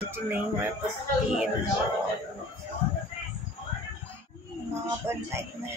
नहीं हुआ है पर पेन वहाँ पर लाइक में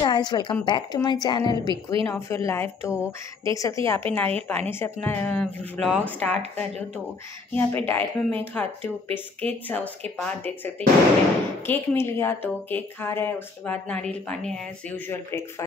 guys, welcome back to my channel big queen of your life. तो देख सकते हो यहाँ पे नारियल पानी से अपना व्लॉग स्टार्ट कर रहे हो। तो यहाँ पे डाइट में मैं खाती हूँ बिस्किट्स। उसके बाद देख सकते हो यहाँ पे केक मिल गया तो केक खा रहा है। उसके बाद नारियल पानी है एज यूजुअल ब्रेकफास्ट।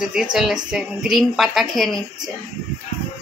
যদি চলে এসছে গ্রিন পাতা খেয়ে নিচ্ছে।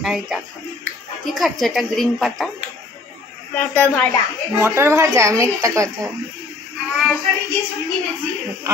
এই দেখো কি খাচ্ছে, এটা গ্রিন পাতা মটর ভাজা। মিথ্যা কথা,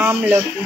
আমলকি।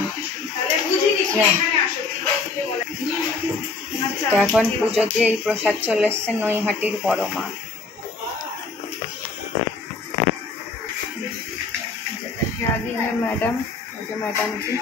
তো এখন পুজো দিয়ে এই প্রসাদ চলে এসছে নৈহাটির বড় মা। আগে ম্যাডাম, ম্যাডাম কি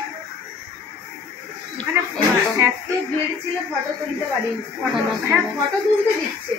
এত ভিড় ছিল ফটো তুলতে পারিনি। হ্যাঁ ফটো তুলতে দিচ্ছে।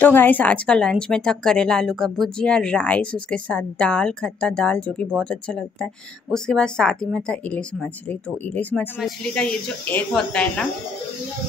तो गाइस आज का लंच में था करेला आलू का भुजिया, राइस, उसके साथ दाल, खट्टा दाल जो कि बहुत अच्छा लगता है। उसके बाद साथ ही में था इलिश मछली। तो इलिश मछली का ये जो एग होता है ना,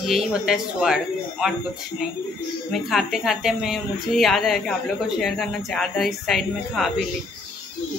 यही होता है स्वर्ग और कुछ नहीं। मैं खाते खाते मुझे याद आया कि आप लोग को शेयर करना चाहता। इस साइड में खा भी ली,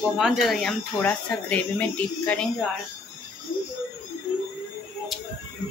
बहुत ज़्यादा यम। थोड़ा सा ग्रेवी में डिप करेंगे और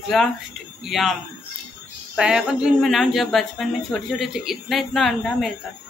जस्ट यम। पहले दिन में ना जब बचपन में छोटे छोटे थे इतना अंडा मिलता था,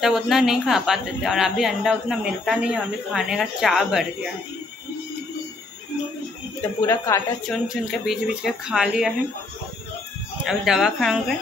तब उतना नहीं खा पाते थे। और अभी अंडा उतना मिलता नहीं है, अभी खाने का चाव बढ़ गया है। तो पूरा काटा चुन के बीच के खा लिया है। अभी दवा खाऊंगे,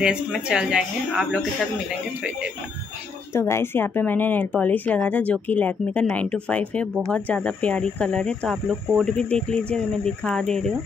रेस्ट में चल जाएंगे। आप लोग के साथ मिलेंगे थोड़ी देर में। तो गाइस यहाँ पे मैंने नेल पॉलिश लगा था जो कि लैक्मे का 9 to 5 है। बहुत ज़्यादा प्यारी कलर है। तो आप लोग कोड भी देख लीजिए, अभी मैं दिखा दे रही हूँ।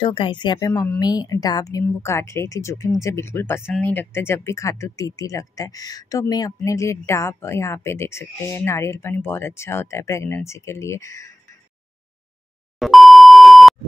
तो गाइस यहाँ पे मम्मी डाब नींबू काट रही थी जो कि मुझे बिल्कुल पसंद नहीं लगता। जब भी खाती हूँ तीती लगता है। तो मैं अपने लिए डाब यहाँ पे देख सकते हैं, नारियल पानी बहुत अच्छा होता है प्रेगनेंसी के लिए।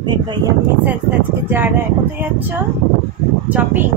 देखो यम्मी सच के जा रहा है तो ये अच्छा chopping.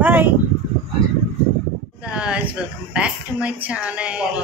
Bye guys, welcome back to my channel.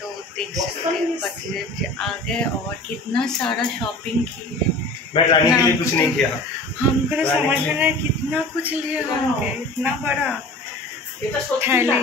तो देख सकते हैं बजट आ गए और कितना सारा शॉपिंग की है। मैं लाने के लिए कुछ नहीं किया। हमको समझ में नहीं कितना कुछ लिया होंगे, इतना बड़ा थैली।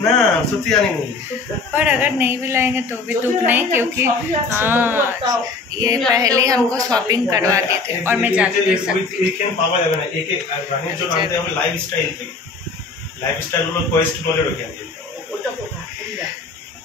ना सत्य आने नहीं। पर अगर नहीं भी लाएंगे तो भी दुख नहीं, क्योंकि ये पहले हमको शॉपिंग करवा दिए थे और मैं जाके दे सकती हूँ।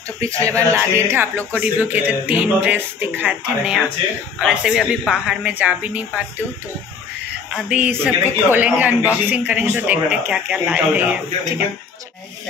तो पिछले बार ला दिए थे, आप लोग को रिव्यू किए थे, 3 ड्रेस दिखाए थे नया। और ऐसे भी अभी बाहर में जा भी नहीं पाती हूँ। तो अभी सबको खोलेंगे, अनबॉक्सिंग करेंगे, तो देखते हैं क्या क्या लाए हैं ये। ठीक है,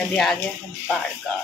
अभी आ गया हम बार्गर।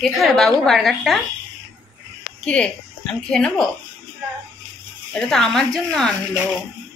के खाए बाबू बार्गारটা কি রে, আমি খেয়ে নেবো? এটা তো আমার জন্য আনলো,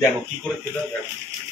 দেখো কি করে খেলো।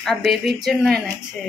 আর বেবির জন্য এনেছে।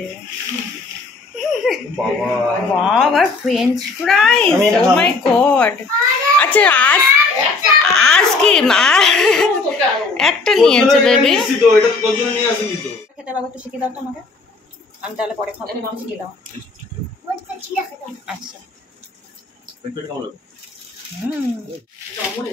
বাবা ফ্রেঞ্চ ফ্রাইজ, ও মাই গড। আচ্ছা আজ কি মা একটা নিয়েছে বেবি? খেতে বাবা একটু শিখিয়ে দাও তো আমাকে, আমি তাহলে পরে খাবো। শিখিয়ে দাও। अच्छा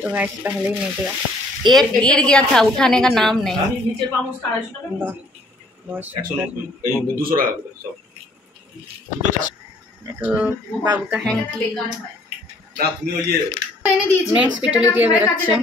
तो गाइस पहले ही निकला, एक गिर गया था, उठाने का नाम नहीं। तो बाबू का हैंकी नेक्स्ट पिटली দিয়ে বেরোচ্ছে।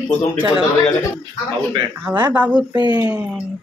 আবার বাবুর প্যান্ট।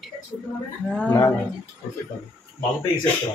না বাবুটা এক্সেপ্ট করা।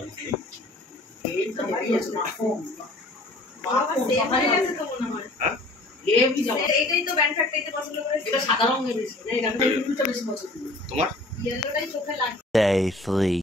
এইটাই তো ব্যান্ড ফ্যাক্টরিতে পছন্দ করেছে। এটা সাদা রঙের বেশি না, এটা ব্লুটা বেশি পছন্দ। তোমার येलोটাই চোখে লাগে। Day 3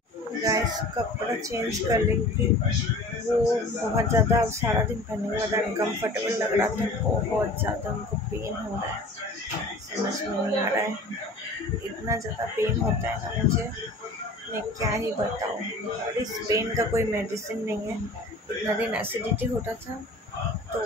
गाइस कपड़ा चेंज कर लेंगे। वो बहुत ज़्यादा सारा दिन पहनने के बाद अनकम्फर्टेबल लग रहा था, बहुत ज़्यादा उनको पेन हो रहा है। समझ में नहीं आ रहा है, इतना ज़्यादा पेन होता है ना मुझे, मैं क्या ही बताऊँ। और इस पेन का कोई मेडिसिन नहीं है। इतना दिन एसिडिटी होता था, तो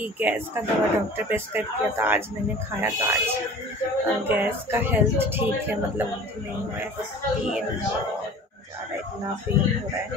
ये गैस का दवा डॉक्टर प्रेस्क्राइब किया था, आज मैंने खाया। तो आज गैस का हेल्थ ठीक है, मतलब नहीं हुआ है, पेन ज़्यादा इतना पेन हो रहा है,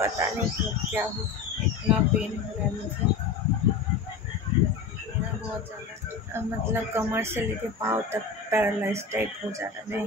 पता नहीं क्या हो, इतना पेन हो रहा है मुझे मेरा बहुत ज़्यादा, मतलब कमर से लेके पाँव तक पैरालाइज टाइप हो जा रहा है। मैं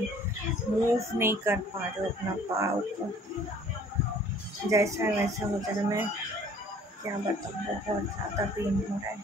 मूव नहीं कर पा रही हूँ अपना पाँव को, जैसा है वैसा हो जा रहा है। मैं क्या बताऊँ, बहुत ज़्यादा पेन हो रहा है।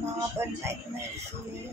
माँ बन लाइक मैं, इसलिए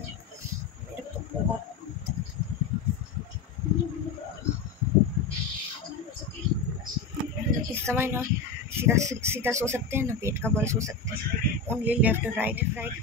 मेरे को बहुत इस समय ना सीधा सीधा सो सकते हैं ना, पेट का बल सो सकते हैं, ओनली लेफ्ट राइट राइट।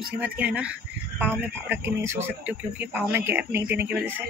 उसके बाद क्या है ना, पाँव में पाँव रख के नहीं सो सकती हूँ, क्योंकि पाँव में गैप नहीं देने की वजह से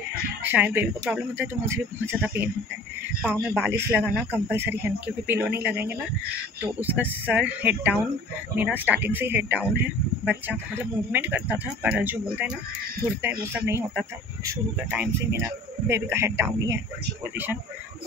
शायद बेबी को प्रॉब्लम होता है, तो मुझे भी बहुत ज़्यादा पेन होता है। पाँव में बालिश लगाना कंपलसरी है, क्योंकि पिलो नहीं लगाएंगे ना तो उसका सर हेड डाउन, मेरा स्टार्टिंग से हेड डाउन है। बच्चा मतलब मूवमेंट करता था, पर जो बोलता है ना घुरता है, वो सब नहीं होता था। शुरू का टाइम से मेरा बेबी का हेड डाउन ही है पोजीशन,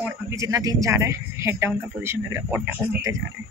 और अभी जितना दिन जा रहा है हेड डाउन का पोजीशन लग रहा है और डाउन होते जा रहा है।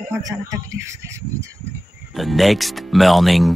बहुत ज़्यादा तकलीफ है। The next morning.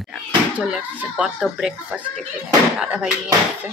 तो लेफ्ट से बहुत तो ब्रेकफास्ट टिफिन दादा भाई यहाँ से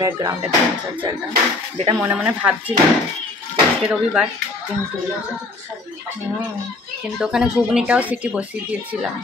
बैकग्राउंड सब चल रहा है। बेटा मने मने भाबছিলাম আজকে রবিবার, কিন্তু ওখানে ঘুগনিটাও সিটি বসিয়ে দিয়েছিলাম,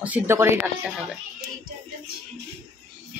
ও সিদ্ধ করেই রাখতে হবে।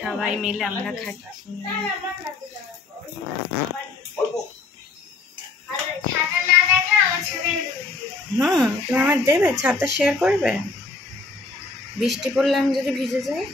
সবাই মিলে আমরা খাচ্ছি। তুমি আমার দেবে, ছাতা শেয়ার করবে? বৃষ্টি পড়লে আমি যদি ভিজে যাই,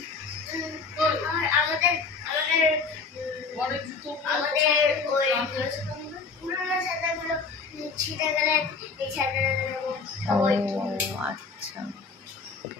अच्छा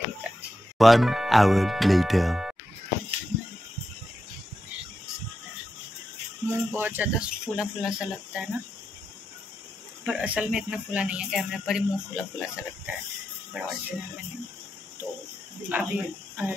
ठीक है। 1 hour later. मुंह बहुत ज़्यादा फूला फूला सा लगता है ना, पर असल में इतना फूला नहीं है, कैमरे पर ही मुंह फूला फूला सा लगता है, पर ओरिजिनल में नहीं। तो अभी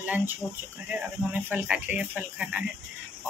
लंच हो चुका है, अभी मम्मी फल काट रही है, फल खाना है।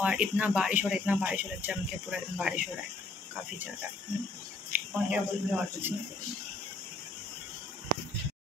और इतना बारिश हो रहा है, इतना बारिश हो रहा है, जम के पूरा दिन बारिश हो रहा है काफ़ी ज़्यादा। और क्या बोल रही, और कुछ नहीं।